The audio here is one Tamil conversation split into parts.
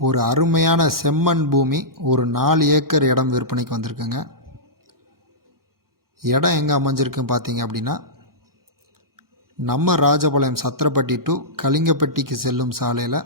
ஒரு அருமையான செம்மண் பூமி, ஒரு 4 ஏக்கர் இடம் விற்பனைக்கு வந்திருக்குங்க. இடம் எங்கே அமைஞ்சிருக்குன்னு பார்த்தீங்க அப்படின்னா, நம்ம ராஜபாளையம் சத்திரப்பட்டி டு கலிங்கப்பட்டிக்கு செல்லும் சாலையில்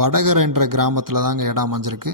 வடகரை என்ற கிராமத்தில் தாங்க இடம் அமைஞ்சிருக்கு.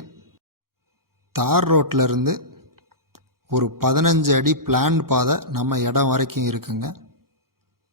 தார் ரோட்டில் இருந்து ஒரு 15 அடி பிளான் பாதை நம்ம இடம் வரைக்கும் இருக்குங்க.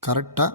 கரெக்டாக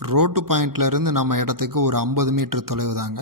ரோட்டு பாயிண்ட்லேருந்து நம்ம இடத்துக்கு ஒரு 50 மீட்டர் தொலைவு தாங்க.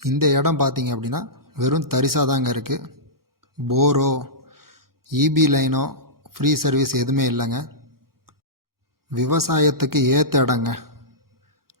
இந்த இடம் பார்த்தீங்க அப்படின்னா வெறும் தரிசாக தாங்க இருக்குது. போரோ இபி லைனோ ஃப்ரீ சர்வீஸ் எதுவுமே இல்லைங்க. விவசாயத்துக்கு ஏற்ற இடங்க.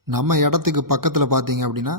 நம்ம இடத்துக்கு பக்கத்தில் பார்த்தீங்க அப்படின்னா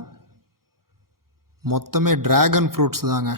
மொத்தமே ட்ராகன் ஃப்ரூட்ஸ் தாங்க.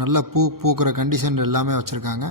நல்ல பூக்கிற கண்டிஷன் எல்லாமே வச்சுருக்காங்க.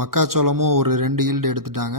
மக்காச்சோளமும் ஒரு 2 ஈல்டு எடுத்துட்டாங்க.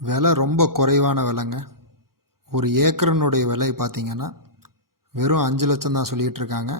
விலை ரொம்ப குறைவான விலைங்க. ஒரு ஏக்கரனுடைய விலை பார்த்திங்கன்னா வெறும் 5 லட்சம் தான் சொல்லிகிட்டு இருக்காங்க.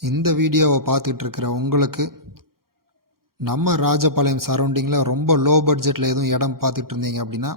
இந்த வீடியோவை பார்த்துட்டு இருக்கிற உங்களுக்கு நம்ம ராஜபாளையம் சரௌண்டிங்கில் ரொம்ப லோ பட்ஜெட்டில் எதுவும் இடம் பார்த்துட்டு இருந்தீங்க அப்படின்னா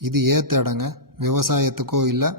இது ஏற்ற இடங்க. விவசாயத்துக்கோ இல்லை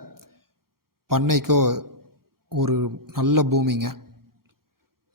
பண்ணைக்கோ ஒரு நல்ல பூமிங்க.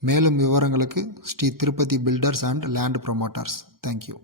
மேலும் விவரங்களுக்கு Sri Tirupati builders and land promoters. Thank you.